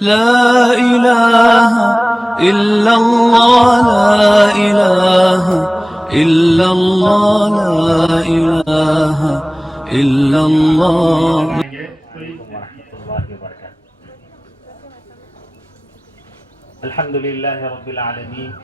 لا إله إلا الله لا إله إلا الله لا إله إلا الله. الحمد لله رب العالمين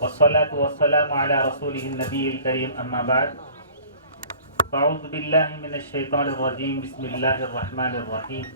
والصلاة والسلام على رسوله النبي الكريم أما بعد فأعوذ بالله من الشيطان الرجيم بسم الله الرحمن الرحيم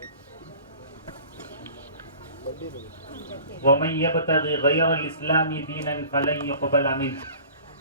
ومن يبتغي غير الإسلام دينا فلن يقبل منه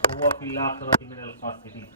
وهو في الآخرة من الخاسرين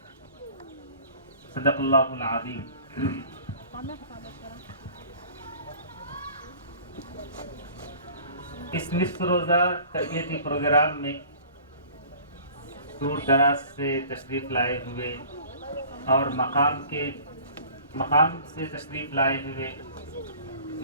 صدق الله العظيم. اس نصف روزہ تربیتی پروگرام میں دور دراز سے تشریف لائے ہوئے اور مقام سے تشریف لائے ہوئے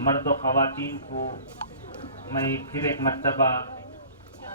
مرد و خواتین کو میں پھر ایک مرتبہ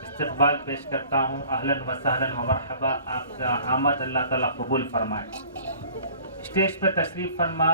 استقبال پیش کرتا ہوں. اہلاً و سہلاً و مرحبا. آپ کا آمد اللہ تعالیٰ قبول فرمائے. اسٹیج پر تشریف فرما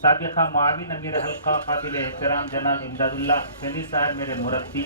سابقہ معاون امیر حلقہ قابل احترام جناب امداد اللہ حسینی صاحب میرے مربی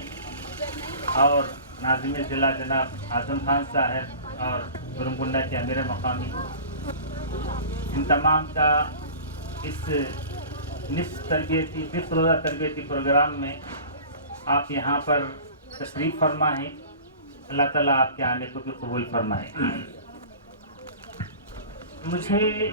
اور ناظم ضلع جناب اعظم خان صاحب اور گرمگنڈا کے امیر مقامی، ان تمام کا اس نصف روزہ تربیتی پروگرام میں آپ یہاں پر تشریف فرما ہیں. اللہ تعالیٰ آپ کے آنے کو بھی قبول فرمائے. مجھے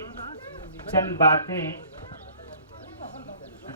چند باتیں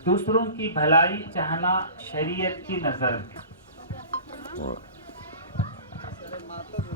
دوسروں کی بھلائی چاہنا شریعت کی نظر میں،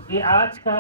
یہ آج کا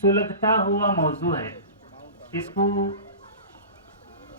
سلگتا ہوا موضوع ہے. اس کو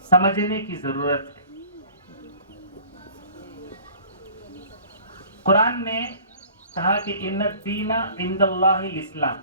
سمجھنے کی ضرورت ہے. قرآن نے کہا کہ ان الدین عند اللہ الاسلام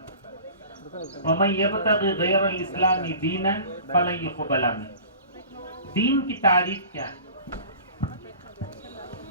ومن یبتغی غیر الاسلام دینا فلن یقبل منہ. دین کی تعریف کیا ہے؟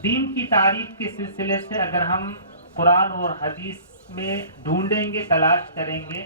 دین کی تعریف کے سلسلے سے اگر ہم قرآن اور حدیث میں ڈھونڈیں گے، تلاش کریں گے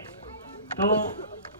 تو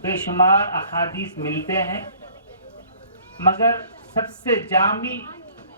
بے شمار احادیث ملتے ہیں، مگر سب سے جامع،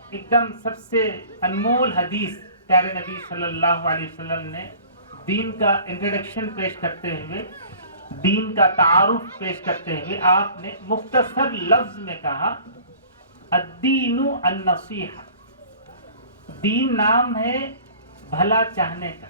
ایک دم سب سے انمول حدیث پیارے نبی صلی اللہ علیہ وسلم نے دین کا انٹروڈکشن پیش کرتے ہوئے، دین کا تعارف پیش کرتے ہوئے آپ نے مختصر لفظ میں کہا الدین النصیحہ. دین نام ہے بھلا چاہنے کا،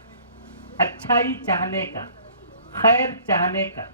اچھائی چاہنے کا، خیر چاہنے کا.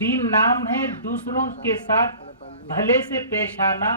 دین نام ہے دوسروں کے ساتھ بھلے سے پیش آنا،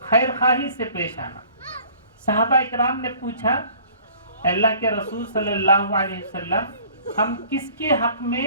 خیر خواہی سے پیش آنا. صحابہ اکرام نے پوچھا اللہ کے رسول صلی اللہ علیہ وسلم، ہم کس کے حق میں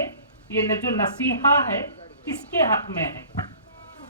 یہ جو نصیحہ ہے کس کے حق میں ہے؟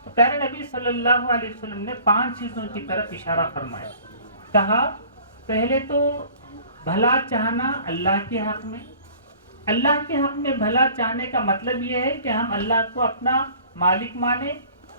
تو پیارے نبی صلی اللہ علیہ وسلم نے 5 چیزوں کی طرف اشارہ فرمایا. کہا پہلے تو بھلا چاہنا اللہ کے حق میں. اللہ کے حق میں بھلا چاہنے کا مطلب یہ ہے کہ ہم اللہ کو اپنا مالک مانیں،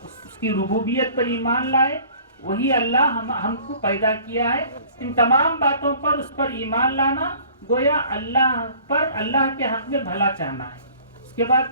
اس کی ربوبیت پر ایمان لائے. وہی اللہ ہم کو پیدا کیا ہے. ان تمام باتوں پر اس پر ایمان لانا گویا اللہ کے حق میں بھلا چاہنا ہے. اس کے بعد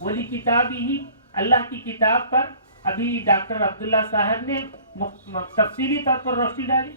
ولی کتابی ہی، اللہ کی کتاب پر ابھی ڈاکٹر عبداللہ صاحب نے تفصیلی طور پر روشنی ڈالی.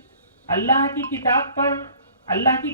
اللہ کی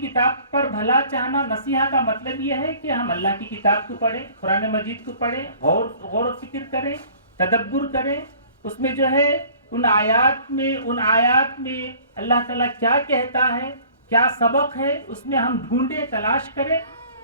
کتاب پر بھلا چاہنا، نصیحہ کا مطلب یہ ہے کہ ہم اللہ کی کتاب کو پڑھیں، قرآن مجید کو پڑھیں، غور و فکر کریں، تدبر کریں. اس میں جو ہے ان آیات میں اللہ تعالیٰ کیا کہتا ہے، کیا سبق ہے، اس میں ہم ڈھونڈیں، تلاش کریں.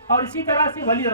اور اسی طرح سے ولی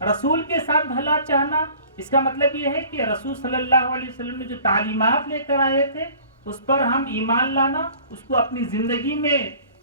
رسول کے ساتھ بھلا چاہنا، اس کا مطلب یہ ہے کہ رسول صلی اللہ علیہ وسلم نے جو تعلیمات لے کر آئے تھے اس پر ہم ایمان لانا، اس کو اپنی زندگی میں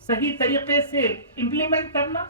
صحیح طریقے سے امپلیمنٹ کرنا.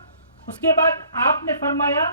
اس کے بعد آپ نے فرمایا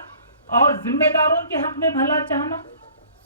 اور ذمہ داروں کے حق میں بھلا چاہنا.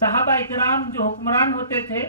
صحابہ اکرام جو حکمران ہوتے تھے،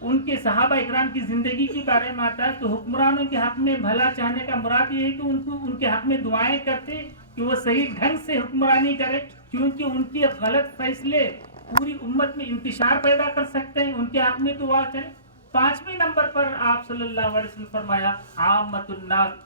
ان کے صحابہ اکرام کی زندگی کے بارے میں آتا ہے کہ حکمرانوں کے حق میں بھلا چاہنے کا مراد یہ ہے کہ ان کے حق میں دعائیں کرتے کہ وہ صحیح ڈھنگ سے حکمرانی کرے، کیونکہ ان کے غلط فیصلے پوری امت میں انتشار پیدا کر سکتے ہیں. ان کے حق میں دعا کریں. 5ویں نمبر پر آپ صلی اللہ علیہ وسلم فرمایا عامت الناس،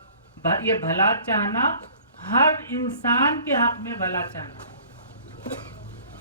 یہ بھلا چاہنا ہر انسان کے حق میں بھلا چاہنا.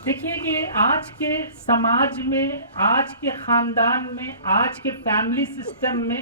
دیکھیے کہ آج کے سماج میں، آج کے خاندان میں، آج کے فیملی سسٹم میں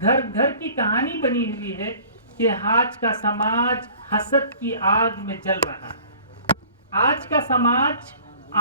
گھر گھر کی کہانی بنی ہوئی ہے کہ آج کا سماج حسد کی آگ میں جل رہا ہے، آج کا سماج،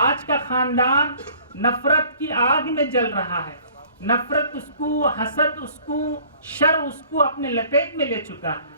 آج کا خاندان نفرت کی آگ میں جل رہا ہے، نفرت اس کو، حسد اس کو، شر اس کو اپنے لپیٹ میں لے چکا ہے۔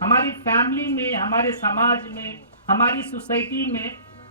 ہماری فیملی میں، ہمارے سماج میں، ہماری سوسائٹی میں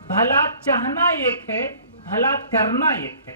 بھلا چاہنا ایک ہے، بھلا کرنا ایک ہے۔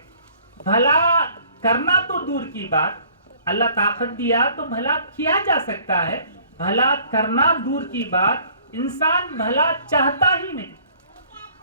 بھلا کرنا تو دور کی بات، اللہ طاقت دیا تو بھلا کیا جا سکتا ہے، بھلا کرنا دور کی بات، انسان بھلا چاہتا ہی نہیں،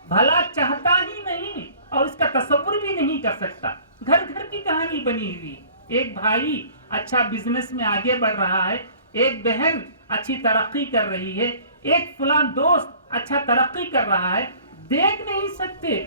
بھلا چاہتا ہی نہیں اور اس کا تصور بھی نہیں کر سکتا۔ گھر گھر کی کہانی بنی ہوئی، ایک بھائی اچھا بزنس میں آگے بڑھ رہا ہے، ایک بہن اچھی ترقی کر رہی ہے، ایک فلاں دوست اچھا ترقی کر رہا ہے، دیکھ نہیں سکتے،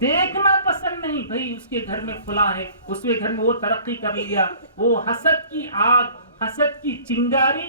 دیکھنا پسند نہیں، بھئی اس کے گھر میں فلاں ہے، اس کے گھر میں وہ ترقی کر لیا۔ وہ حسد کی آگ، حسد کی چنگاری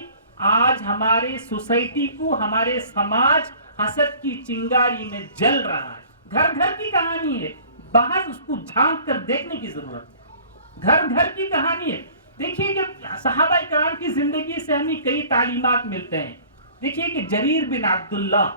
آج ہمارے سوسائٹی کو، ہمارے سماج حسد کی چنگاری میں جل رہا ہے۔ گھر گھر کی کہانی ہے، باہر اس کو جھانک کر دیکھنے کی ضرورت ہے۔ گھر گھر کی کہانی ہے۔ دیکھیے کہ صحابہ کرام کی زندگی سے ہمیں کئی تعلیمات ملتے ہیں۔ دیکھیے کہ جریر بن عبداللہ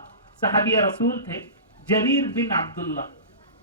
صحابی رسول تھے، جریر بن عبداللہ،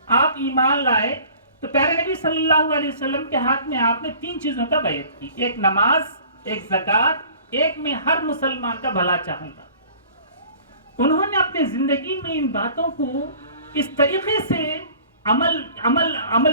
آپ ایمان لائے تو پیارے نبی صلی اللہ علیہ وسلم کے ہاتھ میں آپ نے 3 چیزوں کا بیعت کی، ایک نماز، ایک زکوٰۃ، ایک میں ہر مسلمان کا بھلا چاہوں گا۔ انہوں نے اپنے زندگی میں ان باتوں کو اس طریقے سے عمل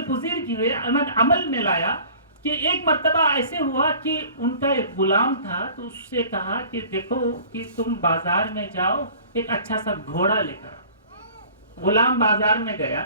پذیر کی ہوئے، عمل میں لایا کہ ایک مرتبہ ایسے ہوا کہ ان کا ایک غلام تھا تو اس سے کہا کہ دیکھو کہ تم بازار میں جاؤ، ایک اچھا سا گھوڑا لے کر آؤ۔ غلام بازار میں گیا،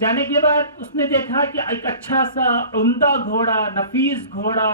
جانے کے بعد اس نے دیکھا کہ ایک اچھا سا عمدہ گھوڑا، نفیس گھوڑا،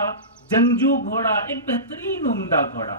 جنگجو گھوڑا، ایک بہترین عمدہ گھوڑا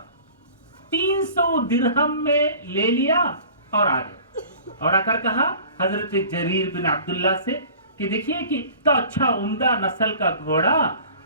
300 درہم میں لے لیا اور آ گیا، اور آ کر کہا حضرت جریر بن عبداللہ سے کہ دیکھیے کہ اتنا اچھا عمدہ نسل کا گھوڑا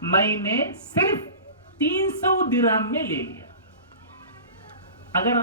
میں نے صرف 300 درہم میں لے لیا۔ اگر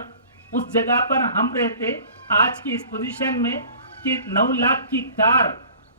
اس جگہ پر ہم رہتے آج کی اس پوزیشن میں کہ 9 لاکھ کی کار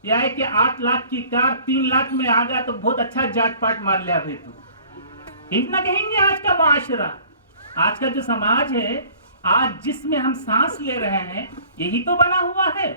یا کہ 8 لاکھ کی کار 3 لاکھ میں آ گیا تو بہت اچھا جاٹ پاٹ مار لیا بھائی تو اتنا کہیں گے۔ آج کا معاشرہ، آج کا جو سماج ہے، آج جس میں ہم سانس لے رہے ہیں، یہی تو بنا ہوا ہے۔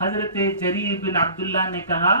حضرت جریر بن عبداللہ نے کہا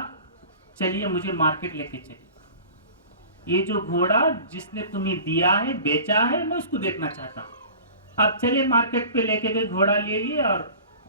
چلیے مجھے مارکیٹ لے کے چلیے، یہ جو گھوڑا جس نے تمہیں دیا ہے، بیچا ہے، میں اس کو دیکھنا چاہتا ہوں۔ اب چلیے مارکیٹ پہ لے کے گئے، گھوڑا لے لیے اور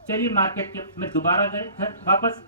چلیے مارکیٹ کے میں دوبارہ گئے گھر واپس۔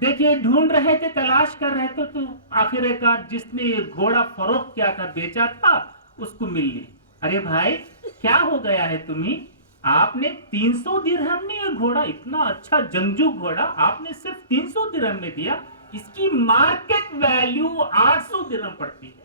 دیکھیے ڈھونڈ رہے تھے، تلاش کر رہے تھے تو آخر کار جس نے یہ گھوڑا فروخت کیا تھا، بیچا تھا، اس کو مل لی۔ ارے بھائی کیا ہو گیا ہے تمہیں؟ آپ نے 300 درہم میں یہ گھوڑا، اتنا اچھا جنگجو گھوڑا آپ نے صرف 300 درہم میں دیا، اس کی مارکیٹ ویلیو 800 درہم پڑتی ہے۔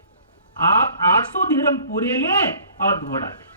آپ 800 درہم پورے لیں اور گھوڑا دیں۔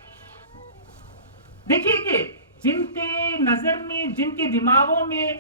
دیکھیے کہ جن کے نظر میں، جن کے دماغوں میں،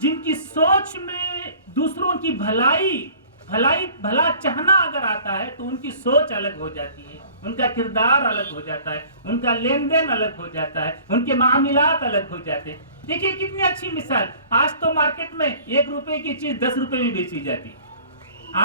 جن کی سوچ میں دوسروں کی بھلا چاہنا اگر آتا ہے تو ان کی سوچ الگ ہو جاتی ہے، ان کا کردار الگ ہو جاتا ہے، ان کا لین دین الگ ہو جاتا ہے، ان کے معاملات الگ ہو جاتے ہیں۔ دیکھیے کتنی اچھی مثال، آج تو مارکیٹ میں 1 روپے کی چیز 10 روپے میں بیچی جاتی ہے،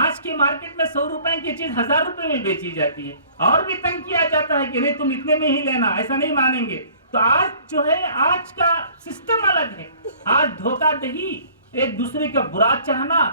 آج کی مارکیٹ میں 100 روپے کی چیز 1000 روپے میں بیچی جاتی ہے، اور بھی تنگ کیا جاتا ہے کہ نہیں تم اتنے میں ہی لینا، ایسا نہیں مانیں گے۔ تو آج جو ہے، آج کا سسٹم الگ ہے، آج دھوکہ دہی، ایک دوسرے کا برا چاہنا،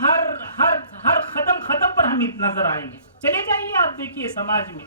ہر قدم پر ہم نظر آئیں گے۔ چلے جائیے آپ دیکھیے سماج میں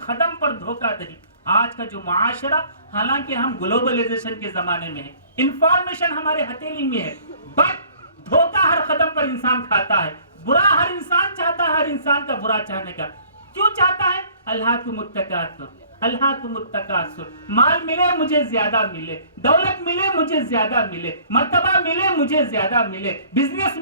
قدم پر دھوکہ دہی۔ آج کا جو معاشرہ، حالانکہ ہم گلوبلائزیشن کے زمانے میں ہیں، انفارمیشن ہمارے ہتھیلی میں ہے، بٹ دھوکہ ہر قدم پر انسان کھاتا ہے، برا ہر انسان چاہتا ہے، ہر انسان کا برا چاہنے کا کیوں چاہتا ہے؟ الہاکم التکاثر، الہاکم التکاثر، مال ملے مجھے زیادہ ملے، دولت ملے مجھے زیادہ ملے، مرتبہ ملے مجھے زیادہ ملے، بزنس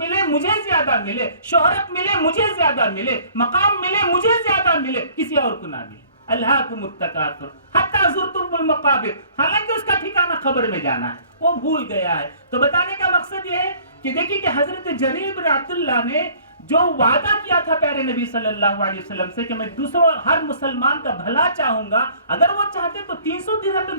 ملے مجھے زیادہ ملے، شہرت ملے مجھے زیادہ ملے، مقام ملے مجھے زیادہ ملے، کسی اور کو نہ ملے۔ الہاکم التکاثر حتی زرتم المقابر، حالانکہ اس کا ٹھکانہ قبر میں جانا ہے، وہ بھول گیا ہے۔ تو بتانے کا مقصد یہ ہے کہ دیکھیے کہ حضرت جریر بن عبداللہ نے جو وعدہ کیا تھا پیارے نبی صلی اللہ علیہ وسلم سے کہ میں دوسروں ہر مسلمان کا بھلا چاہوں گا، اگر وہ چاہتے تو 300 درہم میں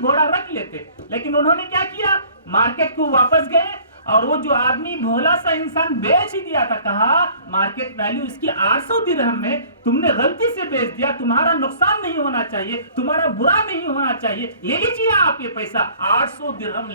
گھوڑا رکھ لیتے، لیکن انہوں نے کیا کیا؟ مارکیٹ کو واپس گئے اور وہ جو آدمی بھولا سا انسان بیچ ہی دیا تھا، کہا مارکیٹ ویلیو اس کی 800 درہم ہے، تم نے غلطی سے بیچ دیا، تمہارا نقصان نہیں ہونا چاہیے، تمہارا برا نہیں ہونا چاہیے، لے لیجیے آپ یہ پیسہ۔ 800 درہم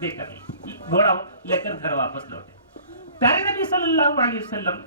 دے کر گھوڑا لے کر گھر واپس لوٹے۔ پیارے نبی صلی اللہ علیہ وسلم،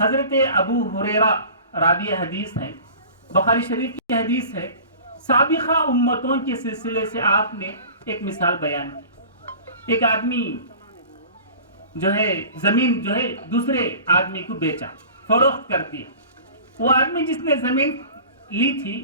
حضرت ابو ہریرہ راوی حدیث ہے، بخاری شریف کی حدیث ہے، سابقہ امتوں کے سلسلے سے آپ نے ایک مثال بیان کی۔ ایک آدمی جو ہے زمین جو ہے دوسرے آدمی کو بیچا، فروخت کر دیا۔ وہ آدمی جس نے زمین لی تھی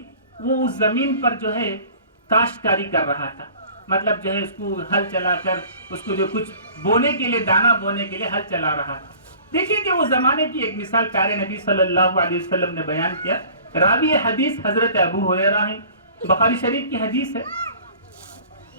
وہ اس زمین پر جو ہے کاشتکاری کر رہا تھا، مطلب جو ہے اس کو ہل چلا کر اس کو جو کچھ بونے کے لیے، دانا بونے کے لیے ہل چلا رہا تھا۔ دیکھیے کہ وہ زمانے کی ایک مثال پیارے نبی صلی اللہ علیہ وسلم نے بیان کیا۔ راوی حدیث حضرت ابو ہریرہ ہیں، بخاری شریف کی حدیث ہے۔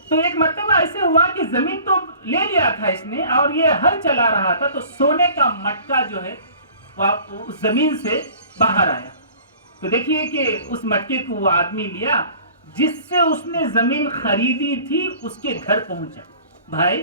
تو ایک مرتبہ ایسے ہوا کہ زمین تو لے لیا تھا اس نے اور یہ ہل چلا رہا تھا، تو سونے کا مٹکا جو ہے وہ اس زمین سے باہر آیا۔ تو دیکھیے کہ اس مٹکے کو وہ آدمی لیا جس سے اس نے زمین خریدی تھی، اس کے گھر پہنچا۔ بھائی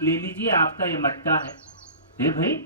لے لیجئے، آپ کا یہ مٹکا ہے۔ اے بھائی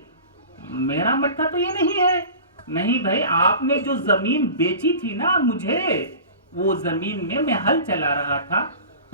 میرا مٹکا تو یہ نہیں ہے۔ نہیں بھائی، آپ نے جو زمین بیچی تھی نا مجھے، وہ زمین میں میں ہل چلا رہا تھا،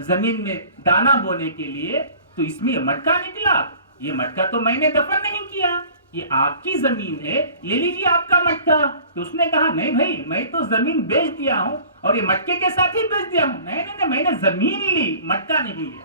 زمین میں دانا بونے کے لیے، تو اس میں یہ مٹکا نکلا۔ یہ مٹکا تو میں نے دفن نہیں کیا، یہ آپ کی زمین ہے، لے لیجیے آپ کا مٹکا۔ تو اس نے کہا نہیں بھائی، میں تو زمین بیچ دیا ہوں اور یہ مٹکے کے ساتھ ہی بیچ دیا ہوں۔ نہیں، میں نے زمین لی، مٹکا نہیں لیا۔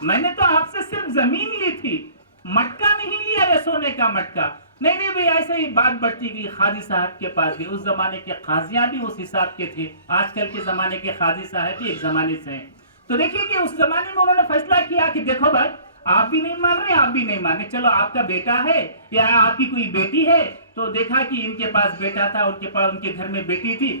میں نے تو آپ سے صرف زمین لی تھی، مٹکا نہیں لیا، یہ سونے کا مٹکا۔ نہیں بھائی، ایسے ہی بات بڑھتی گئی، قاضی صاحب کے پاس گئی۔ اس زمانے کے قاضیاں بھی اس حساب کے تھے، آج کل کے زمانے کے قاضی صاحب بھی ایک زمانے سے ہیں۔ تو دیکھیے کہ اس زمانے میں انہوں نے فیصلہ کیا کہ دیکھو بھائی، آپ بھی نہیں مان رہے، آپ بھی نہیں مان رہے، چلو آپ کا بیٹا ہے یا آپ کی کوئی بیٹی ہے، تو دیکھا کہ ان کے پاس بیٹا تھا، ان کے پاس ان کے گھر میں بیٹی تھی،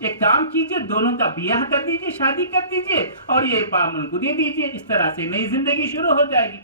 ایک کام کیجئے، دونوں کا بیاہ کر دیجئے، شادی کر دیجئے اور یہ پام ان کو دے دیجئے، اس طرح سے نئی زندگی شروع ہو جائے گی۔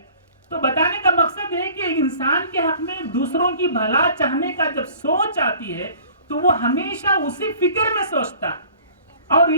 تو بتانے کا مقصد ہے کہ انسان کے حق میں دوسروں کی بھلا چاہنے کا جب سوچ آتی ہے تو وہ ہمیشہ اسی فکر میں سوچتا ہے، اور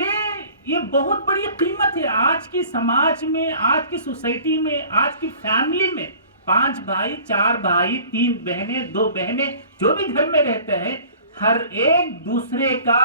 یہ بہت بڑی قیمت ہے آج کی سماج میں، آج کی سوسائٹی میں، آج کی فیملی میں۔ 5 بھائی، 4 بھائی، 3 بہنیں، 2 بہنیں، جو بھی گھر میں رہتے ہیں، ہر ایک دوسرے کا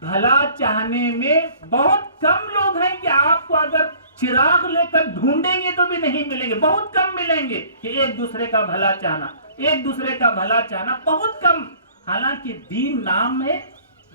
بھلا چاہنے میں بہت کم لوگ ہیں کہ آپ کو اگر چراغ لے کر ڈھونڈیں گے تو بھی نہیں ملیں گے، بہت کم ملیں گے کہ ایک دوسرے کا بھلا چاہنا، ایک دوسرے کا بھلا چاہنا بہت کم۔ حالانکہ دین نام ہے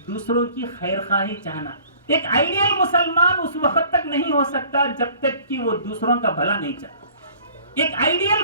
دوسروں کی خیر خواہی چاہنا۔ ایک آئیڈیل مسلمان اس وقت تک نہیں ہو سکتا جب تک کہ وہ دوسروں کا بھلا نہیں چاہتا۔ ایک آئیڈیل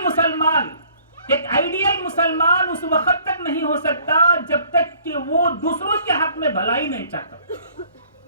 مسلمان اس وقت تک نہیں ہو سکتا جب تک کہ وہ دوسروں کے حق میں بھلائی نہیں چاہتا۔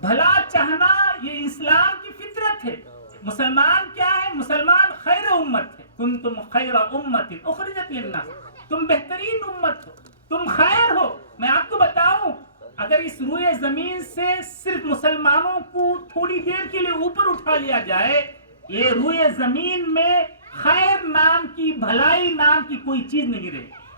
بھلا چاہنا یہ اسلام کی فطرت ہے۔ مسلمان کیا ہے؟ مسلمان خیر امت ہے۔ کنتم خیر امت اخرجت للناس، تم بہترین امت ہو، تم خیر ہو۔ میں آپ کو بتاؤں، اگر اس روئے زمین سے صرف مسلمانوں کو تھوڑی دیر کے لیے اوپر اٹھا لیا جائے، یہ روئے زمین میں خیر نام کی، بھلائی نام کی کوئی چیز نہیں رہے گی۔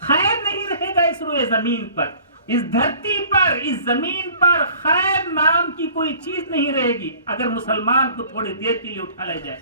خیر نہیں رہے گا اس روئے زمین پر، اس دھرتی پر، اس زمین پر خیر نام کی کوئی چیز نہیں رہے گی اگر مسلمان کو تھوڑی دیر کے لیے اٹھا لیا جائے۔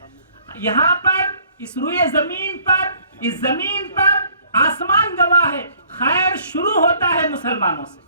یہاں پر اس روئے زمین پر، اس زمین پر آسمان گواہ ہے، خیر شروع ہوتا ہے مسلمانوں سے،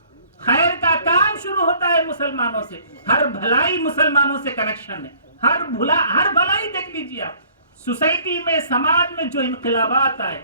خیر کا کام شروع ہوتا ہے مسلمانوں سے، ہر بھلائی مسلمانوں سے کنیکشن ہے، ہر بھلائی دیکھ لیجیے آپ۔ سوسائٹی میں، سماج میں جو انقلابات آئے،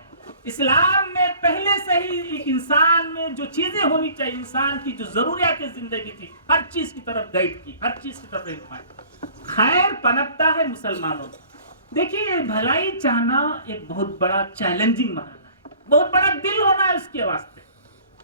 اسلام نے پہلے سے ہی ایک انسان میں جو چیزیں ہونی چاہیے، انسان کی جو ضروریات زندگی تھی، ہر چیز کی طرف گائیڈ کی، ہر چیز کی طرف رہنمائی۔ خیر پنپتا ہے مسلمانوں میں۔ دیکھیے، بھلائی چاہنا ایک بہت بڑا چیلنجنگ مرحلہ ہے، بہت بڑا دل ہونا ہے اس کے واسطے،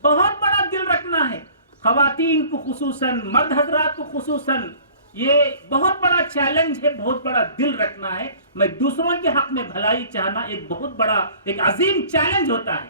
بہت بڑا دل رکھنا ہے۔ خواتین کو خصوصاً، مرد حضرات کو خصوصاً یہ بہت بڑا چیلنج ہے، بہت بڑا دل رکھنا ہے۔ میں دوسروں کے حق میں بھلائی چاہنا ایک بہت بڑا، ایک عظیم چیلنج ہوتا ہے۔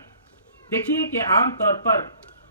دیکھیے کہ عام طور پر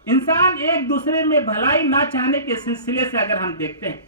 انسان ایک دوسرے میں بھلائی نہ چاہنے کے سلسلے سے اگر ہم دیکھتے ہیں،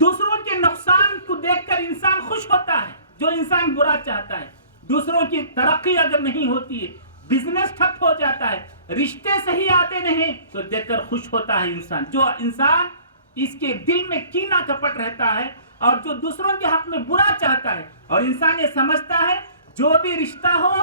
دوسروں کے نقصان کو دیکھ کر انسان خوش ہوتا ہے۔ جو انسان برا چاہتا ہے، دوسروں کی ترقی اگر نہیں ہوتی ہے، بزنس ٹھپ ہو جاتا ہے، رشتے صحیح آتے نہیں تو دیکھ کر خوش ہوتا ہے انسان۔ جو انسان اس کے دل میں کینہ کپٹ رہتا ہے اور جو دوسروں کے حق میں برا چاہتا ہے، اور انسان یہ سمجھتا ہے جو بھی رشتہ ہو،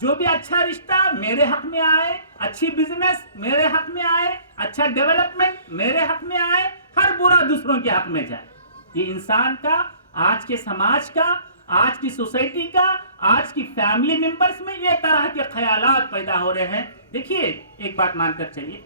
جو بھی اچھا رشتہ میرے حق میں آئے، اچھی بزنس میرے حق میں آئے، اچھا ڈیولپمنٹ میرے حق میں آئے، ہر برا دوسروں کے حق میں جائے. یہ انسان کا، آج کے سماج کا، آج کی سوسائٹی کا، آج کی فیملی ممبرز میں یہ طرح کے خیالات پیدا ہو رہے ہیں. دیکھیے ایک بات مان کر چلیے،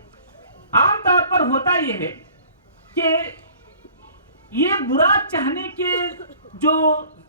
عام طور پر ہوتا یہ ہے کہ یہ برا چاہنے کے جو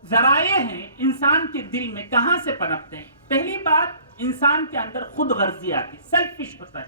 ذرائع ہیں انسان کے دل میں کہاں سے پنپتے ہیں. پہلی بات، انسان کے اندر خود غرضی آتی، سیلفش ہوتا ہے.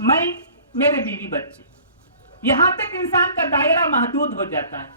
میں، میرے بیوی بچے، یہاں تک انسان کا دائرہ محدود ہو جاتا ہے.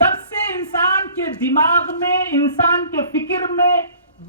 تب سے انسان کے دماغ میں، انسان کے فکر میں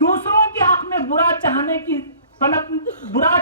دوسروں کے حق میں برا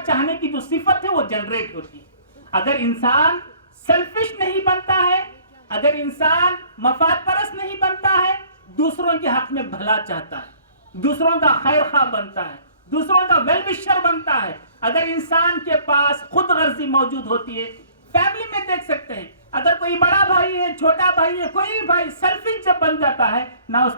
چاہنے کی جو صفت ہے وہ جنریٹ ہوتی ہے. اگر انسان سیلفش نہیں بنتا ہے، اگر انسان مفاد پرست نہیں بنتا ہے، دوسروں کے حق میں بھلا چاہتا ہے، دوسروں کا خیر خواہ بنتا ہے، دوسروں کا ویل وشر بنتا ہے، اگر انسان کے پاس خود غرضی موجود ہوتی ہے. فیملی میں دیکھ سکتے ہیں، اگر کوئی بڑا بھائی ہے، چھوٹا بھائی ہے، کوئی بھائی سیلفش جب بن جاتا ہے، نہ اس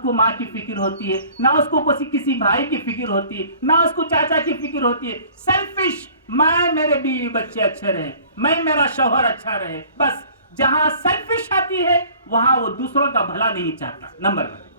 کو ماں کی فکر ہوتی ہے، نہ اس کو کسی بھائی کی فکر ہوتی ہے، نہ اس کو چاچا کی فکر ہوتی ہے. سیلفش، میں، میرے بیوی بچے اچھے رہے، میں، میرا شوہر اچھا رہے. بس جہاں سیلفش آتی ہے وہاں وہ دوسروں کا بھلا نہیں چاہتا. نمبر 1.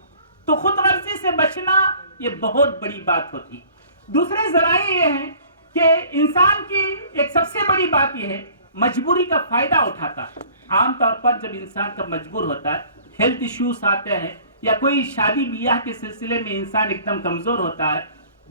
تو خود غرضی سے بچنا یہ بہت بڑی بات ہوتی. دوسرے ذرائع یہ ہیں کہ انسان کی ایک سب سے بڑی بات یہ ہے، مجبوری کا فائدہ اٹھاتا ہے. عام طور پر جب انسان کا مجبور ہوتا ہے، ہیلتھ ایشوز آتے ہیں، یا کوئی شادی بیاہ کے سلسلے میں انسان ایک دم کمزور ہوتا ہے،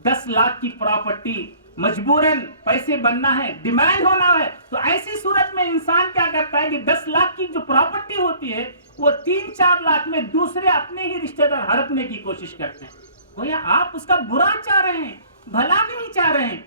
10 لاکھ کی پراپرٹی، مجبوراً پیسے بننا ہے، ڈیمانڈ ہونا ہے، تو ایسی صورت میں انسان کیا کرتا ہے کہ 10 لاکھ کی جو پراپرٹی ہوتی ہے وہ 3-4 لاکھ میں دوسرے اپنے ہی رشتہ دار ہڑپنے کی کوشش کرتے ہیں. گویا آپ اس کا برا چاہ رہے ہیں، بھلا نہیں چاہ رہے ہیں.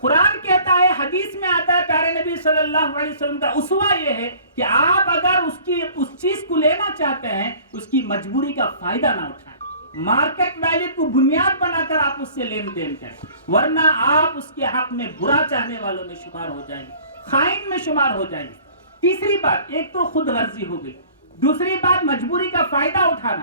قرآن کہتا ہے، حدیث میں آتا ہے، پیارے نبی صلی اللہ علیہ وسلم کا اسوہ یہ ہے کہ آپ اگر اس چیز کو لینا چاہتے ہیں، اس کی مجبوری کا فائدہ نہ اٹھائیں، مارکیٹ ویلیو کو بنیاد بنا کر آپ اس سے لین دین کریں، ورنہ آپ اس کے حق میں برا چاہنے والوں میں شمار ہو جائیں گے، خائن میں شمار ہو جائیں گے. تیسری بات، ایک تو خود غرضی ہو گئی، دوسری بات مجبوری کا فائدہ اٹھانا،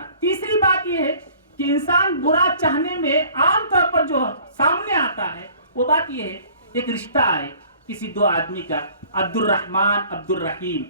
تیسری بات یہ ہے کہ انسان برا چاہنے میں عام طور پر جو سامنے آتا ہے وہ بات یہ ہے، ایک رشتہ ہے کسی 2 آدمی کا، عبد الرحمن، عبد الرحیم.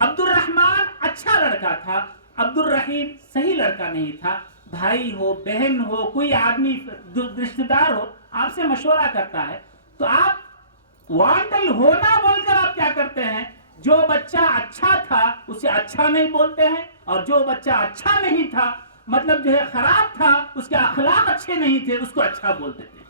عبد الرحمن اچھا لڑکا تھا، عبد الرحیم صحیح لڑکا نہیں تھا. بھائی ہو، بہن ہو، کوئی آدمی رشتہ دار ہو، آپ سے مشورہ کرتا ہے تو آپ وانٹل ہونا بول کر آپ کیا کرتے ہیں، جو بچہ اچھا تھا اسے اچھا نہیں بولتے ہیں، اور جو بچہ اچھا نہیں تھا، مطلب جو ہے خراب تھا، اس کے اخلاق اچھے نہیں تھے، اس کو اچھا بولتے تھے.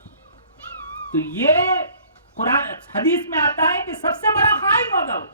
تو یہ قرآن حدیث میں آتا ہے کہ سب سے بڑا خائن ہوگا وہ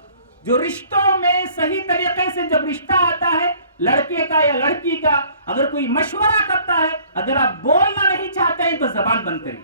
جو رشتوں میں صحیح طریقے سے جب رشتہ آتا ہے، لڑکے کا یا لڑکی کا، اگر کوئی مشورہ کرتا ہے، اگر آپ بولنا نہیں چاہتے ہیں تو زبان بند کریے.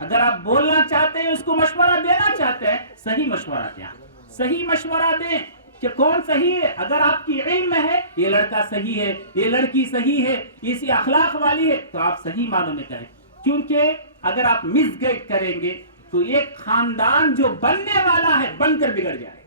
اگر آپ بولنا چاہتے ہیں، اس کو مشورہ دینا چاہتے ہیں، صحیح مشورہ دیں، صحیح مشورہ دیں کہ کون صحیح ہے. اگر آپ کی علم میں ہے یہ لڑکا صحیح ہے، یہ لڑکی صحیح ہے، اسی اخلاق والی ہے، تو آپ صحیح معنوں میں کہیں. کیونکہ اگر آپ مس گائیڈ کریں گے تو ایک خاندان جو بننے والا ہے بن کر بگڑ جائے،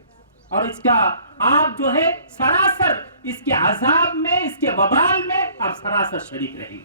اور اس کا آپ جو ہے سراسر اس کے عذاب میں، اس کے وبال میں آپ سراسر شریک رہیں.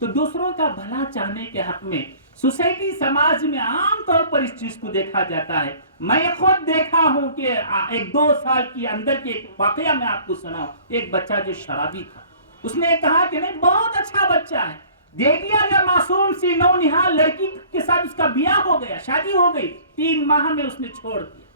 تو دوسروں کا بھلا چاہنے کے حق میں سوسائٹی، سماج میں عام طور پر اس چیز کو دیکھا جاتا ہے. میں خود دیکھا ہوں کہ 1-2 سال کی اندر کے ایک واقعہ میں آپ کو سناؤں. ایک بچہ جو شرابی تھا، اس نے کہا کہ نہیں بہت اچھا بچہ ہے، دے دیا گیا معصوم سی نونہال لڑکی کے ساتھ، اس کا بیاہ ہو گیا، شادی ہو گئی، 3 ماہ میں اس نے چھوڑ دیا.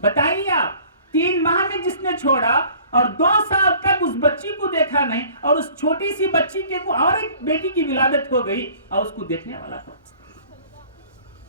بتائیے آپ، 3 ماہ میں جس نے چھوڑا اور 2 سال تک اس بچی کو دیکھا نہیں، اور اس چھوٹی سی بچی کے کو اور ایک بیٹی کی ولادت ہو گئی، اور اس کو دیکھنے والا تھا،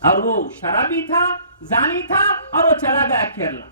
اور وہ شرابی تھا، زانی تھا، اور وہ چلا گیا کیرلا.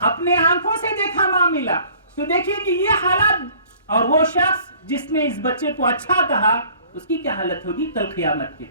اپنے آنکھوں سے دیکھا معاملہ. تو دیکھیے کہ یہ حالات، اور وہ شخص جس نے اس بچے کو اچھا کہا، اس کی کیا حالت ہوگی کل قیامت کی.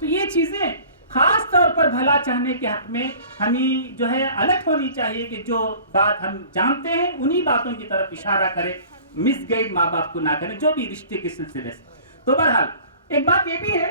تو یہ چیزیں خاص طور پر بھلا چاہنے کے حق میں ہمیں جو ہے الرٹ ہونی چاہیے کہ جو بات ہم جانتے ہیں انہی باتوں کی طرف اشارہ کریں، مس گائیڈ ماں باپ کو نہ کریں جو بھی رشتے کے سلسلے سے. تو بہرحال ایک بات یہ بھی ہے،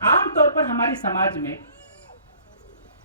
عام طور پر ہماری سماج میں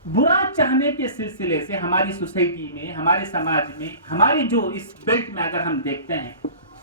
برا چاہنے کے سلسلے سے، ہماری سوسائٹی میں، ہمارے سماج میں، ہماری جو اس بیلٹ میں اگر ہم دیکھتے ہیں،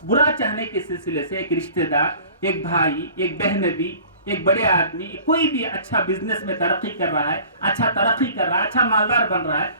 برا چاہنے کے سلسلے سے ایک رشتہ دار، ایک بھائی، ایک بہن بھی ایک بڑے آدمی کوئی بھی اچھا بزنس میں ترقی کر رہا ہے، اچھا ترقی کر رہا ہے، اچھا مالدار بن رہا ہے،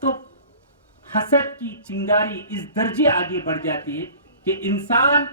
تو حسد کی چنگاری اس درجے آگے بڑھ جاتی ہے کہ انسان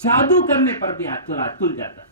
جادو کرنے پر بھی ہاتھ تل جاتا ہے۔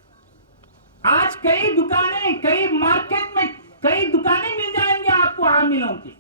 آج کئی دکانیں، کئی مارکیٹ میں کئی دکانیں مل جائیں گے آپ کو عاملوں کی،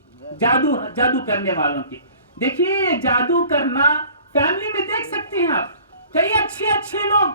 جادو کرنے والوں کی۔ دیکھیے جادو کرنا فیملی میں دیکھ سکتے ہیں آپ، کئی اچھے لوگ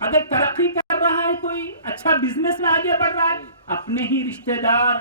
اگر ترقی کر رہا ہے، کوئی اچھا بزنس میں آگے بڑھ رہا ہے، اپنے ہی رشتہ دار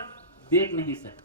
دیکھ نہیں سکتے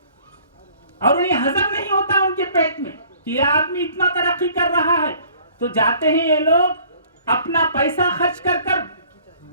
اور انہیں ہضم نہیں ہوتا ان کے پیٹ میں کہ یہ آدمی اتنا ترقی کر رہا ہے، تو جاتے ہیں یہ لوگ اپنا پیسہ خرچ کر کر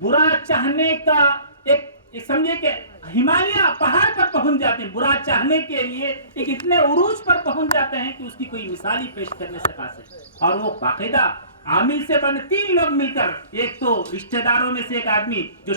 برا چاہنے کا ایک سمجھے کہ ہمالیہ پہاڑ پر پہنچ جاتے ہیں، برا چاہنے کے لیے ایک اتنے عروج پر پہنچ جاتے ہیں کہ اس کی کوئی مثال ہی پیش کرنے سے قاصر، اور وہ باقاعدہ عامل سے بنے 3 لوگ مل کر، ایک تو رشتہ داروں میں سے ایک آدمی جو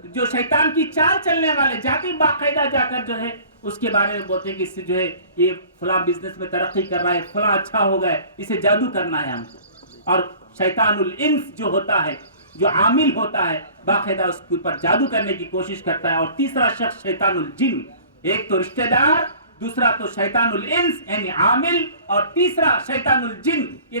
شیطان کی چال چلنے والے جاتے باقاعدہ جا کر جو ہے اس کے بارے میں بولتے ہیں کہ اس سے جو ہے یہ فلاں بزنس میں ترقی کر رہا ہے، فلاں اچھا ہو گیا، اسے جادو کرنا ہے ہم کو۔ اور شیطان الانس جو ہوتا ہے، جو عامل ہوتا ہے، باقاعدہ اس کے اوپر جادو کرنے کی کوشش کرتا ہے۔ اور تیسرا شخص شیطان الجن، ایک تو رشتہ دار، دوسرا تو شیطان الانس یعنی عامل، اور تیسرا شیطان الجن، یہ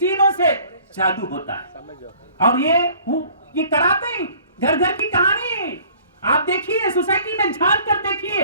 تینوں سے جادو ہوتا ہے۔ اور یہ کراتے ہیں، گھر گھر کی کہانی ہے، آپ دیکھیے سوسائٹی میں جھانک کر دیکھیے،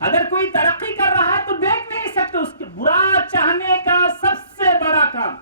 اگر کوئی ترقی کر رہا ہے تو دیکھ نہیں سکتے، اس کے برا چاہنے کا سب سے بڑا کام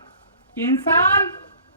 کہ انسان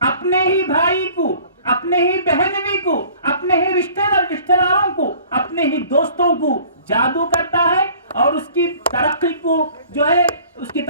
اپنے ہی بھائی کو، اپنے ہی بہنوی کو، اپنے ہی رشتہ داروں کو، اپنے ہی دوستوں کو جادو کرتا ہے اور اس کی ترقی کو جو ہے اس کی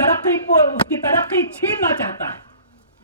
ترقی چھیننا چاہتا ہے۔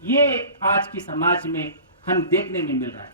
یہ آج کی سماج میں ہم دیکھنے میں مل رہا ہے۔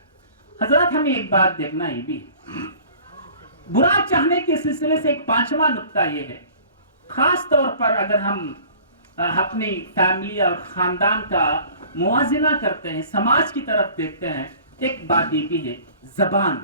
حضرات ہمیں ایک بات دیکھنا یہ بھی، برا چاہنے کے سلسلے سے ایک 5واں نقطہ یہ ہے، خاص طور پر اگر ہم اپنی فیملی اور خاندان کا موازنہ کرتے ہیں، سماج کی طرف دیکھتے ہیں، ایک بات یہ بھی ہے، زبان۔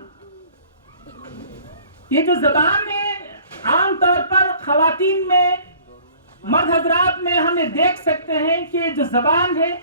یہ جو زبان ہے عام طور پر خواتین میں، مرد حضرات میں ہمیں دیکھ سکتے ہیں کہ جو زبان ہے،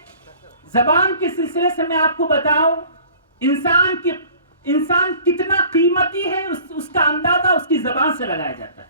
زبان کے سلسلے سے میں آپ کو بتاؤں، انسان کتنا قیمتی ہے اس کا اندازہ اس کی زبان سے لگایا جاتا ہے۔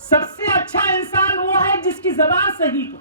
سب سے اچھا انسان وہ ہے جس کی زبان صحیح ہو،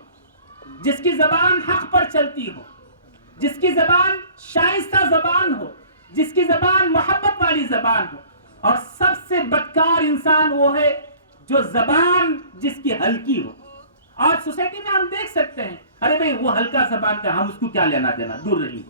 جس کی زبان حق پر چلتی ہو، جس کی زبان شائستہ زبان ہو، جس کی زبان محبت والی زبان ہو۔ اور سب سے بدکار انسان وہ ہے جو زبان جس کی ہلکی ہو۔ اور سوسائٹی میں ہم دیکھ سکتے ہیں، ارے بھئی وہ ہلکا زبان کا، ہم اس کو کیا لینا دینا، دور رہیے۔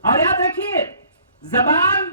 اور یاد رکھیے زبان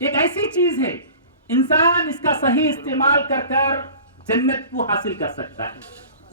ایک ایسی چیز ہے، انسان اس کا صحیح استعمال کر کر جنت کو حاصل کر سکتا ہے۔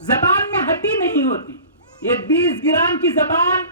زبان میں ہڈی نہیں ہوتی، یہ 20 گرام کی زبان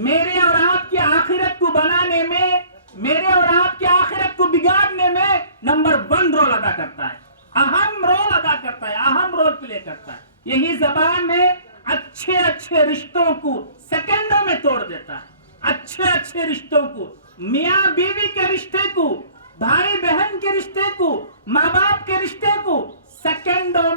میرے اور آپ کی آخرت کو بنانے میں، میرے اور آپ کی آخرت کو بگاڑنے میں نمبر 1 رول ادا کرتا ہے، اہم رول ادا کرتا ہے، اہم رول پلے کرتا ہے۔ یہی زبان میں اچھے رشتوں کو سیکنڈوں میں توڑ دیتا ہے، اچھے رشتوں کو، میاں بیوی کے رشتے کو، بھائی بہن کے رشتے کو، ماں باپ کے رشتے کو سیکنڈوں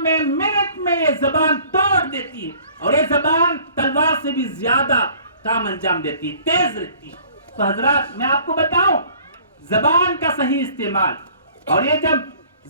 میں، منٹ میں یہ زبان توڑ دیتی ہے۔ اور یہ زبان تلوار سے بھی زیادہ کام انجام دیتی ہے، تیز رہتی ہے۔ تو حضرات میں آپ کو بتاؤں، زبان کا صحیح استعمال، اور یہ جب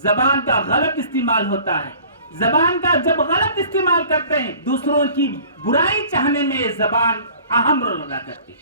زبان کا غلط استعمال ہوتا ہے، زبان کا جب غلط استعمال کرتے ہیں، دوسروں کی برائی چاہنے میں یہ زبان اہم رول ادا کرتی ہے۔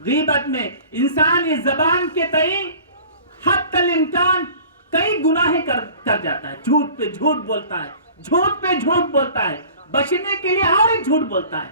غیبت میں انسان اس زبان کے تئیں حد الامکان کئی گناہیں کر جاتا ہے، جھوٹ پہ جھوٹ بولتا ہے، بچنے کے لیے اور ایک جھوٹ بولتا ہے۔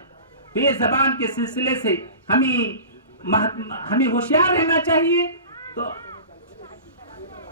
تو یہ زبان کے سلسلے سے ہمیں ہوشیار رہنا چاہیے۔ تو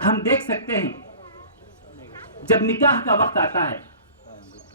ہم دیکھ سکتے ہیں جب نکاح کا وقت آتا ہے،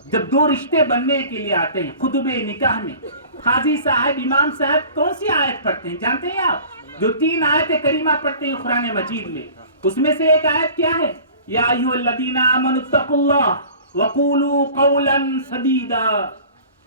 جب 2 رشتے بننے کے لیے آتے ہیں، خطبہ نکاح میں قاضی صاحب، امام صاحب کون سی آیت پڑھتے ہیں جانتے ہیں آپ؟ جو 3 آیت کریمہ پڑھتے ہیں قرآن مجید میں، اس میں سے ایک آیت کیا ہے؟ یا ایھا الذین آمنوا اتقوا اللہ وقولوا قولا سدیدا۔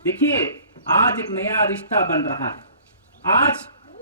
دیکھیے آج ایک نیا رشتہ بن رہا ہے، آج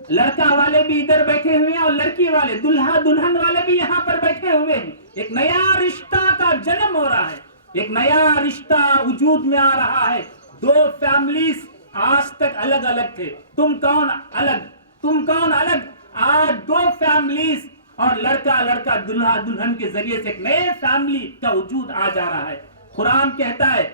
لڑکا والے بھی ادھر بیٹھے ہوئے ہیں اور لڑکی والے، دلہا دلہن والے بھی یہاں پر بیٹھے ہوئے ہیں۔ ایک نیا رشتہ کا جنم ہو رہا ہے، ایک نیا رشتہ وجود میں آ رہا ہے۔ 2 فیملیز آج تک الگ الگ تھے، تم کون الگ، تم کون الگ. آج 2 فیملیز اور لڑکا لڑکا دلہا دلہن کے ذریعے سے ایک نئے فیملی کا وجود آ جا رہا ہے. قرآن کہتا ہے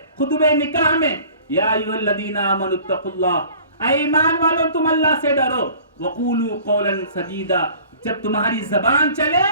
خطبہ نکاح میں یا ایھا الذین آمنوا اتقوا اللہ، اے ایمان والو تم اللہ سے ڈرو، وقولوا قولا سدیدا، جب تمہاری زبان چلے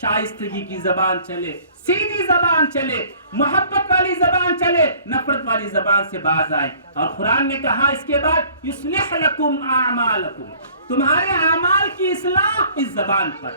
شائستگی کی زبان چلے، سیدھی زبان چلے، محبت والی زبان چلے، نفرت والی زبان سے باز آئے. اور قرآن نے کہا اس کے بعد یصلح لکم اعمالکم، تمہارے اعمال کی اصلاح اس زبان پر.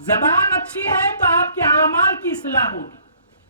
زبان اچھی ہے تو آپ کے اعمال کی اصلاح ہوگی.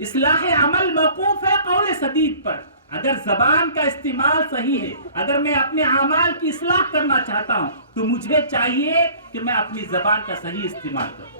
اصلاح عمل موقوف ہے قول سدید پر. اگر زبان کا استعمال صحیح ہے، اگر میں اپنے اعمال کی اصلاح کرنا چاہتا ہوں تو مجھے چاہیے کہ میں اپنی زبان کا صحیح استعمال کروں.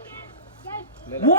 وہ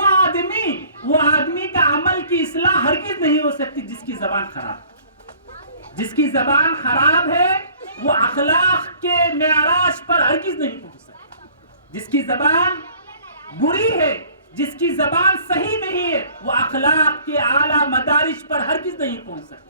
آدمی کا عمل کی اصلاح ہرگز نہیں ہو سکتی جس کی زبان خراب ہے. جس کی زبان خراب ہے وہ اخلاق کے معراج پر ہرگز نہیں پہنچ سکتا. جس کی زبان بری ہے، جس کی زبان صحیح نہیں ہے، وہ اخلاق کے اعلیٰ مدارج پر ہرگز نہیں پہنچ سکتا.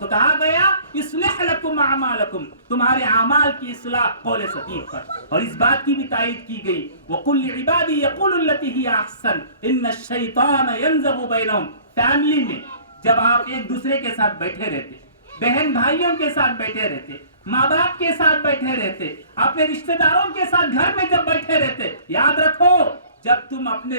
تو کہا گیا اصلح لکم اعمالکم، تمہارے اعمال کی اصلاح قول سدید پر. اور اس بات کی بھی تائید کی گئی وقل لعبادی یقولوا التی ہی احسن ان الشیطان ینزغ بینہم. فیملی میں جب آپ ایک دوسرے کے ساتھ بیٹھے رہتے، بہن بھائیوں کے ساتھ بیٹھے رہتے، ماں باپ کے ساتھ بیٹھے رہتے، اپنے رشتہ داروں کے ساتھ گھر میں جب بیٹھے رہتے، یاد رکھو جب تم اپنے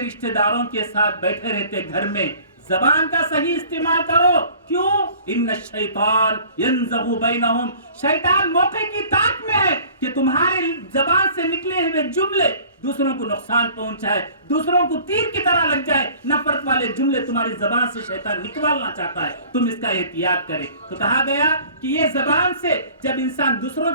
رشتہ داروں کے ساتھ بیٹھے رہتے گھر میں زبان کا صحیح استعمال کرو. کیوں؟ ان الشیطان ینزغ بینہم، شیطان موقع کی طاق میں ہے کہ تمہارے زبان سے نکلے ہوئے جملے دوسروں کو نقصان پہنچائے، دوسروں کو تیر کی طرح لگ جائے. نفرت والے جملے تمہاری زبان سے شیطان نکالنا چاہتا ہے، تم اس کا احتیاط کرے. تو کہا گیا کہ یہ زبان سے جب انسان دوسروں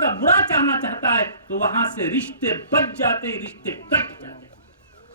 کا برا چاہنا چاہتا ہے تو وہاں سے رشتے بچ جاتے، رشتے کٹ جاتے.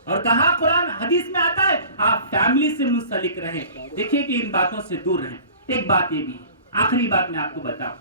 اور کہا قرآن حدیث میں آتا ہے آپ فیملی سے منسلک رہیں. دیکھیے کہ ان باتوں سے دور رہیں. ایک بات یہ بھی ہے، آخری بات میں آپ کو بتاؤں،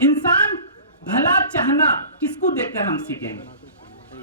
انسان بھلا چاہنا کس کو دیکھ کر ہم سیکھیں گے؟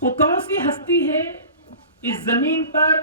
وہ کون سی ہستی ہے اس زمین پر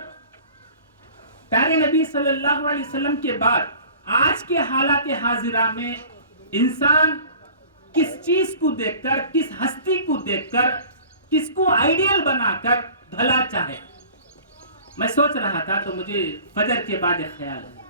پیارے نبی صلی اللہ علیہ وسلم کے بعد آج کے حالات حاضرہ میں انسان کس چیز کو دیکھ کر، کس ہستی کو دیکھ کر، کس کو آئیڈیل بنا کر بھلا چاہے؟ میں سوچ رہا تھا تو مجھے فجر کے بعد ایک خیال ہے،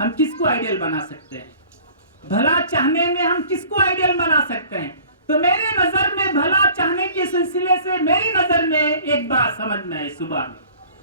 ہم کس کو آئیڈیل بنا سکتے ہیں؟ بھلا چاہنے میں ہم کس کو آئیڈیل بنا سکتے ہیں؟ تو میرے نظر میں بھلا چاہنے کے سلسلے سے میری نظر میں ایک بات سمجھ میں آئی صبح میں.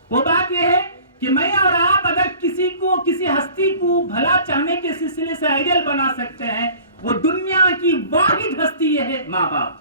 وہ بات یہ ہے کہ میں اور آپ اگر کسی کو، کسی ہستی کو بھلا چاہنے کے سلسلے سے آئیڈیل بنا سکتے ہیں، وہ دنیا کی واحد ہستی یہ ہے ماں باپ.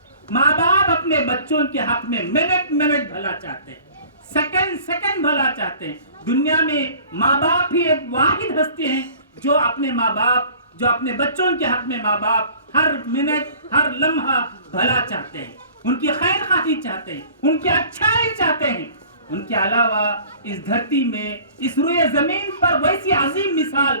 ماں باپ اپنے بچوں کے حق میں منٹ منٹ بھلا چاہتے ہیں، سیکنڈ سیکنڈ بھلا چاہتے ہیں. دنیا میں ماں باپ ہی ایک واحد ہستی ہیں جو اپنے ماں باپ، جو اپنے بچوں کے حق میں ماں باپ ہر منٹ ہر لمحہ بھلا چاہتے ہیں، ان کی خیر خواہی چاہتے ہیں، ان کی اچھائی چاہتے ہیں. ان کے علاوہ اس دھرتی میں، اس روئے زمین پر ویسی عظیم مثال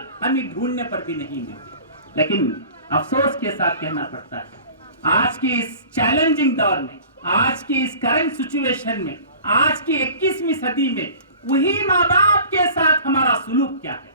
ہمیں ڈھونڈنے پر بھی نہیں ملتی. لیکن افسوس کے ساتھ کہنا پڑتا ہے آج کے اس چیلنجنگ دور میں، آج کے اس کرنٹ سچویشن میں، آج کی 21ویں صدی میں وہی ماں باپ کے ساتھ ہمارا سلوک کیا ہے؟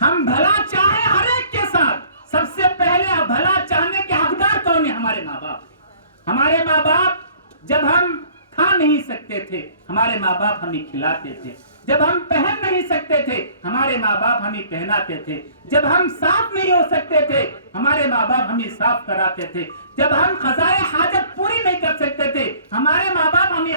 ہم بھلا چاہیں ہر ایک کے ساتھ، سب سے پہلے بھلا چاہنے کے حقدار کون ہیں؟ ہمارے ماں باپ. ہمارے ماں باپ جب ہم کھا نہیں سکتے تھے ہمارے ماں باپ ہمیں کھلاتے تھے، جب ہم پہن نہیں سکتے تھے ہمارے ماں باپ ہمیں پہناتے تھے، جب ہم صاف نہیں ہو سکتے تھے ہمارے ماں باپ ہمیں صاف کراتے تھے، جب ہم قضائے حاجت پوری نہیں کر سکتے تھے ہمارے ماں باپ ہمیں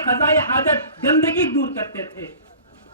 قضائے حاجت گندگی دور کرتے تھے.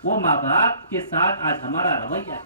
وہ ماں باپ کے ساتھ آج ہمارا رویہ ہے،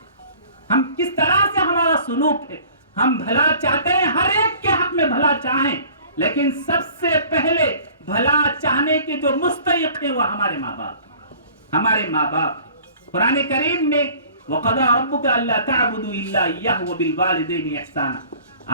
ہم کس طرح سے ہمارا سلوک ہے. ہم بھلا چاہتے ہیں، ہر ایک کے حق میں بھلا چاہیں، لیکن سب سے پہلے بھلا چاہنے کے جو مستحق ہیں وہ ہمارے ماں باپ، ہمارے ماں باپ. قرآن کریم میں وَقَضَىٰ رَبُّكَ أَلَّا تَعْبُدُوا إِلَّا إِيَّاهُ وَبِالْوَالِدَيْنِ إِحْسَانًا.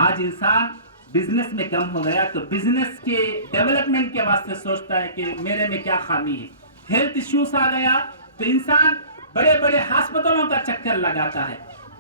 آج انسان بزنس میں کم ہو گیا تو بزنس کے ڈیولپمنٹ کے واسطے سوچتا ہے کہ میرے میں کیا خامی ہے. ہیلتھ ایشوز آ گیا تو انسان بڑے بڑے ہسپتالوں کا چکر لگاتا ہے.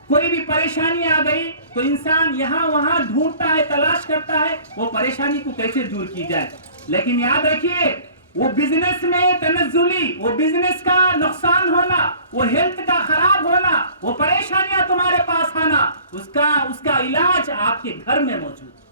کوئی بھی پریشانی آ گئی تو انسان یہاں وہاں ڈھونڈتا ہے، تلاش کرتا ہے وہ پریشانی کو کیسے دور کی جائے. لیکن یاد رکھیے وہ بزنس میں تنزلی، وہ بزنس کا نقصان ہونا، وہ ہیلتھ کا خراب ہونا، وہ پریشانیاں تمہارے پاس آنا، اس کا علاج آپ کے گھر میں موجود ہے.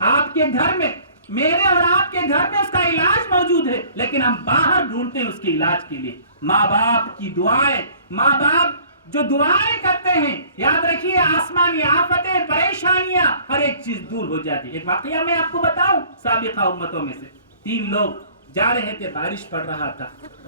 آپ کے گھر میں، میرے اور آپ کے گھر میں اس کا علاج موجود ہے، لیکن ہم باہر ڈھونڈتے ہیں اس کے علاج کے لیے۔ ماں باپ کی دعائیں، ماں باپ جو دعائیں کرتے ہیں، یاد رکھیے آسمانی آفتیں، پریشانیاں، ہر ایک چیز دور ہو جاتی ہے۔ ایک واقعہ میں آپ کو بتاؤں، سابقہ امتوں میں سے 3 لوگ جا رہے تھے، بارش پڑ رہا تھا،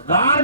غار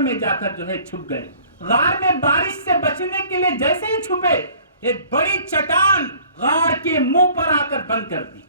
میں جا کر جو ہے چھپ گئے۔ غار میں بارش سے بچنے کے لیے جیسے ہی چھپے، ایک بڑی چٹان غار کے منہ پر آ کر بند کر دی۔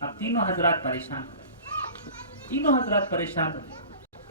اب تینوں حضرات پریشان ہو گئے۔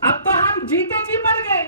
اب تو ہم جیتے جی مر گئے،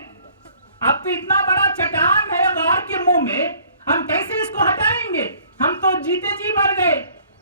اب تو اتنا بڑا چٹان ہے غار کے منہ میں، ہم کیسے اس کو ہٹائیں گے؟ ہم تو جیتے جی مر گئے،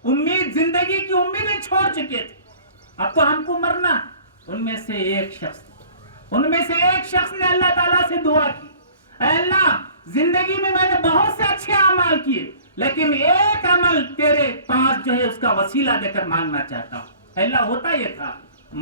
امید، زندگی کی امیدیں چھوڑ چکے تھے، اب تو ہم کو مرنا۔ ان میں سے ایک شخص نے اللہ تعالیٰ سے دعا کی، اے اللہ، زندگی میں میں نے بہت سے اچھے اعمال کیے، لیکن ایک عمل تیرے پاس جو ہے اس کا وسیلہ دے کر مانگنا چاہتا ہوں۔ اے اللہ، ہوتا یہ تھا،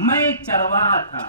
میں چرواہا تھا،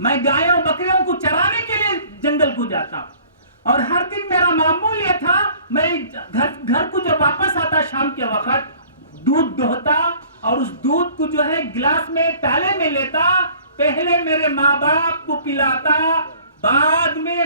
میں گایوں بکریوں کو چرانے کے لیے جنگل کو جاتا ہوں، اور ہر دن میرا معمول یہ تھا، میں گھر کو جب واپس آتا شام کے وقت، دودھ دوہتا اور اس دودھ کو جو ہے گلاس میں، پیالے میں لیتا، پہلے میرے ماں باپ کو پلاتا، بعد میں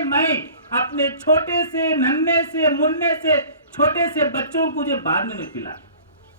اپنے چھوٹے سے ننھے سے مننے سے چھوٹے سے بچوں کو جو بعد میں پلاتا۔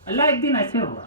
اللہ، ایک دن ایسے ہوا،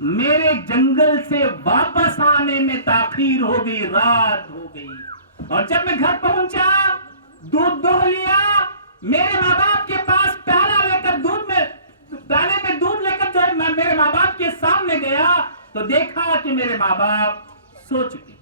میرے جنگل سے واپس آنے میں تاخیر ہو گئی، رات ہو گئی، اور جب میں گھر پہنچا، دودھ دوہ لیا، میرے ماں باپ کے پاس پیالے میں دودھ لے کر جو ہے میں میرے ماں باپ کے سامنے گیا، تو دیکھا کہ میرے ماں باپ سو چکے،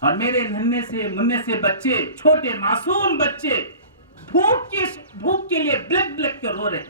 اور میرے ننھے سے مننے سے بچے، چھوٹے معصوم بچے، بھوک کے لیے بلک بلک کے رو رہے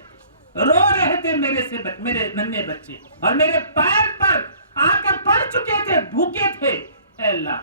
تھے، میرے ننھے بچے، اور میرے پیر پر آ کر پڑ چکے تھے، بھوکے تھے۔ اے اللہ،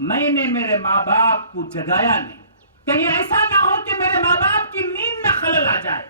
میں نے میرے ماں باپ کو جگایا نہیں، کہیں ایسا نہ ہو کہ میرے ماں باپ کی نیند میں خلل آ جائے،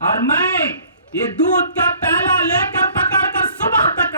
اور میں یہ دودھ کا پیالہ لے کر پکڑ کر صبح تک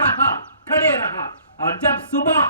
کھڑے رہا، اور جب صبح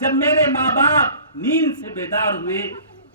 جب میرے ماں باپ نیند سے بیدار ہوئے،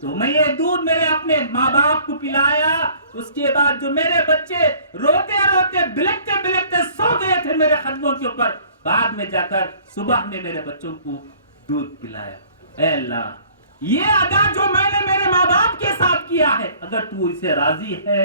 تو میں یہ دودھ میرے اپنے ماں باپ کو پلایا۔ اس کے بعد جو میرے بچے روتے بلکتے سو گئے تھے میرے قدموں کے اوپر، بعد میں جا کر صبح میں میرے بچوں کو دودھ پلایا۔ اے اللہ، یہ ادا جو میں نے میرے ماں باپ کے ساتھ کیا ہے، اگر تو اسے راضی ہے،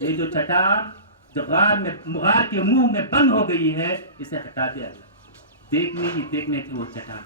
یہ جو چٹان جو غار کے منہ میں بند ہو گئی ہے، اسے ہٹا دے اللہ۔ دیکھنے کی وہ چٹان،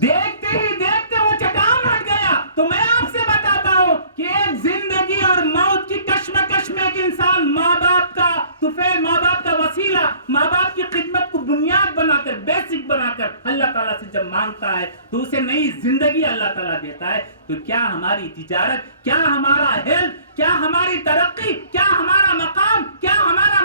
دیکھتے ہی دیکھتے وہ چٹان ہٹ گیا۔ تو میں آپ سے بتاتا ہوں کہ ایک زندگی اور موت کی کشمکش میں ایک انسان ماں باپ کا طفیل، ماں باپ کا وسیلہ، ماں باپ کی خدمت کو بنیاد بنا کر، بیسک بنا کر اللہ تعالیٰ سے جب مانگتا ہے، تو اسے نئی زندگی اللہ تعالیٰ دیتا ہے۔ تو کیا ہماری تجارت، کیا ہمارا ہیلتھ، کیا ہماری ترقی، کیا ہمارا مقام، کیا ہمارا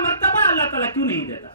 مرتبہ اللہ تعالیٰ کیوں نہیں دیتا؟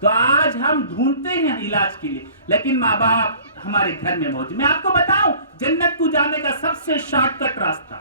تو آج ہم ڈھونڈتے ہیں علاج کے لیے، لیکن ماں باپ ہمارے گھر میں موجود۔ میں آپ کو بتاؤں، جنت کو جانے کا سب سے شارٹ کٹ راستہ،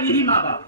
یہی ماں باپ۔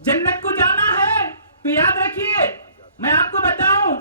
جنت کو جانا ہے تو یاد رکھیے، میں آپ کو بتاؤں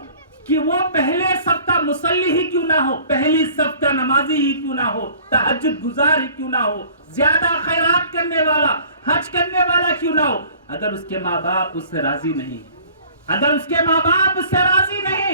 کہ وہ پہلے صف کا مصلی ہی کیوں نہ ہو، پہلی صف کا نمازی ہی کیوں نہ ہو، تہجد گزار ہی کیوں نہ ہو، زیادہ خیرات کرنے والا، حج کرنے والا کیوں نہ ہو، اگر اس کے ماں باپ اس سے راضی نہیں،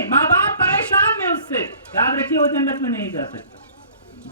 ماں باپ پریشان ہیں اس سے، یاد رکھیے وہ جنت میں نہیں جا سکتا۔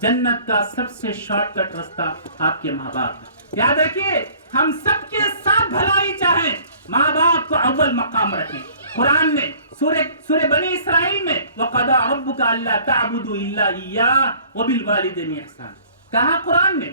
جنت کا سب سے شارٹ کٹ راستہ آپ کے ماں باپ ہے۔ یاد رکھیے، ہم سب کے ساتھ بھلائی چاہیں، ماں باپ کو اول مقام رکھیں۔ قرآن نے سورہ بنی اسرائیل میں وَقَضَىٰ رَبُّكَ أَلَّا تَعْبُدُوا إِلَّا إِيَّاهُ وَبِالْوَالِدَيْنِ إِحْسَانًا۔ کہا قرآن نے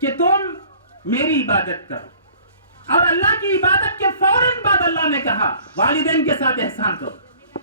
کہ تم میری عبادت کرو، اور اللہ کی عبادت کے فوراً بعد اللہ نے کہا والدین کے ساتھ احسان کرو،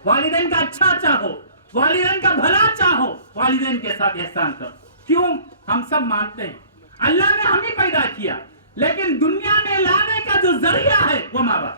والدین کا اچھا چاہو، والدین کا بھلا چاہو، والدین کے ساتھ احسان کرو۔ کیوں؟ ہم سب مانتے ہیں اللہ نے ہمیں پیدا کیا، لیکن دنیا میں لانے کا جو ذریعہ ہے وہ ماں باپ۔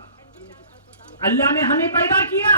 اللہ نے ہمیں پیدا کیا،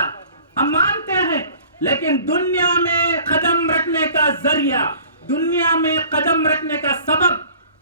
ہم مانتے ہیں، لیکن دنیا میں قدم رکھنے کا ذریعہ، دنیا میں قدم رکھنے کا سبب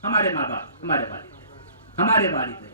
ہمارے ماں باپ، ہمارے والدین۔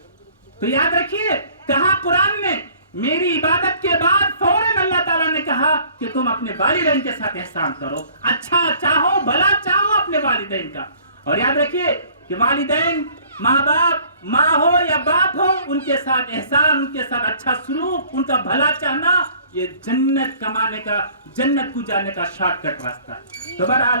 تو یاد رکھیے، کہا قرآن نے میری عبادت کے بعد فوراً اللہ تعالیٰ نے کہا کہ تم اپنے والدین کے ساتھ احسان کرو، اچھا چاہو، بھلا چاہو اپنے والدین کا۔ اور یاد رکھیے کہ والدین ماں باپ، ماں ہو یا باپ ہو، ان کے ساتھ احسان، ان کے ساتھ اچھا سلوک، ان کا بھلا چاہنا، یہ جنت کمانے کا، جنت کو جانے کا شارٹ کٹ راستہ ہے۔ تو بہرحال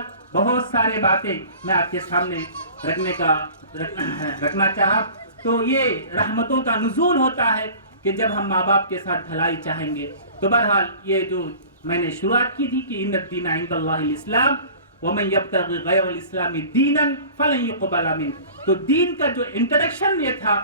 بہت سارے باتیں میں آپ کے سامنے رکھنا چاہا۔ تو یہ رحمتوں کا نزول ہوتا ہے کہ جب ہم ماں باپ کے ساتھ بھلائی چاہیں گے۔ تو بہرحال یہ جو میں نے شروعات کی تھی کہ ان الدین عند اللہ الاسلام ومن یبتغی غیر الاسلام دینا فلن یقبل منہ، تو دین کا جو انٹروڈکشن یہ تھا،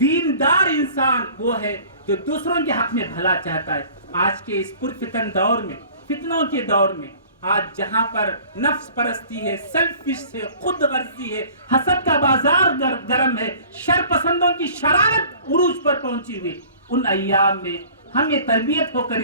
دیندار انسان وہ ہے جو دوسروں کے حق میں بھلا چاہتا ہے۔ آج کے اس پرفتن دور میں، فتنوں کے دور میں، آج جہاں پر نفس پرستی ہے، سیلفش ہے، خود غرضی ہے، حسد کا بازار گرم ہے، شر پسندوں کی شرارت عروج پر پہنچی ہوئی، ان ایام میں ہمیں تربیت ہو کر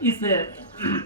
اس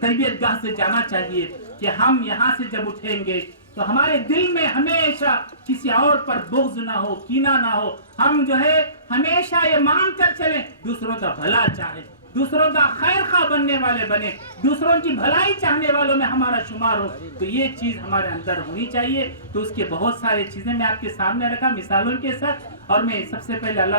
تربیت گاہ سے جانا چاہیے کہ ہم یہاں سے جب اٹھیں گے تو ہمارے دل میں ہمیشہ کسی اور پر بغض نہ ہو، کینہ نہ ہو، ہم جو ہے ہمیشہ یہ مان کر چلیں دوسروں کا بھلا چاہے، دوسروں کا خیر خواہ بننے والے بنے، دوسروں کی بھلائی چاہنے والوں میں ہمارا شمار ہو، تو یہ چیز ہمارے اندر ہونی چاہیے۔ تو اس کے بہت سارے چیزیں میں آپ کے سامنے رکھا مثالوں کے ساتھ، اور میں سب سے پہلے اللہ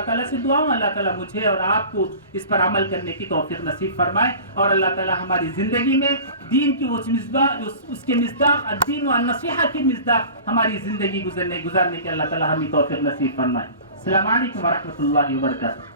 تعالیٰ سے دعا ہوں اللہ تعالیٰ مجھے اور آپ کو اس پر عمل کرنے کی توفیق نصیب فرمائے، اور اللہ تعالیٰ ہماری زندگی میں دین کی اس کے مصداق الدین و النصیحہ کی مصداق ہماری زندگی گزارنے کی اللہ تعالیٰ ہمیں توفیق نصیب فرمائے۔ السلام علیکم ورحمۃ اللہ وبرکاتہ۔